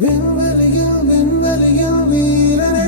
விண்வெளியில் விண்வெளியில் வீரனே,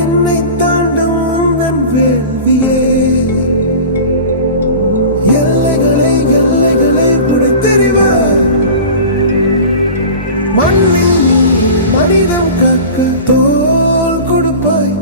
என்னை தாண்டும் உந்தன் வேள்வியே, எல்லைகளை எல்லைகளை புடைத்தெறிவார். மண்ணில் நீ மனிதம் கற்க தோல் கொடுப்பாய்.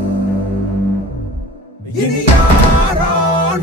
இனி யாரோ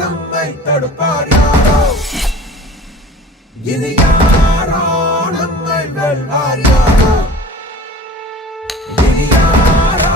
நம்மை தடுப்பார், யாரோ இனி யாரோ நம்மை வெல்வார், யாரோ இனி யாரோ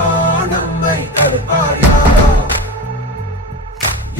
நம்மை தடுப்பார், யாரோ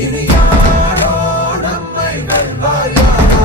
இனி யாரோ நம்மை வெல்வார், யாரோ.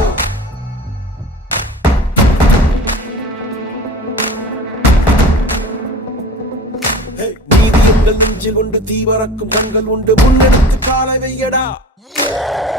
நீதி எங்கள் நெஞ்சில் உண்டு, தீவரக்கும் கண்கள் உண்டு, முன்னெடுத்து காலை வையடா.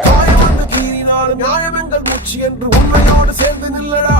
காயம் வந்து கீறினாலும் நியாயம் எங்கள் மூச்சு என்று உண்மையோடு சேர்ந்து நில்லடா.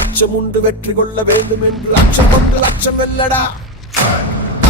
அச்சம் உண்டு வெற்றி கொள்ள வேண்டும் என்று அச்சம் கொண்டு அச்சம் வெல்லடா.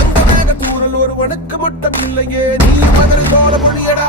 அந்த மேக தூரல் ஒருவனுக்கு மட்டும் இல்லையே, நீ மகன் போல மொழியடா.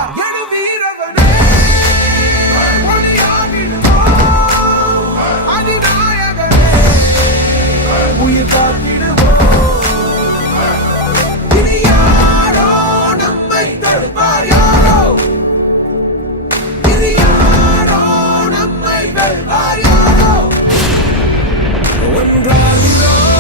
உயிர் காத்திடுவோம். இனி யாரோ நம்மை தடுப்பார், யாரோ இனி யாரோ நம்மை வெல்வார், யாரோ. ஒன்றாகிறோம்,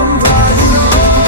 ஒன்றாகிறோம்.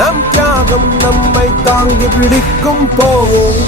நம் தியாகம் நம்மை தாங்கி பிடிக்கும், போவோம்.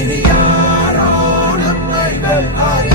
இனி யாரோ நம்மை வெல்வார்.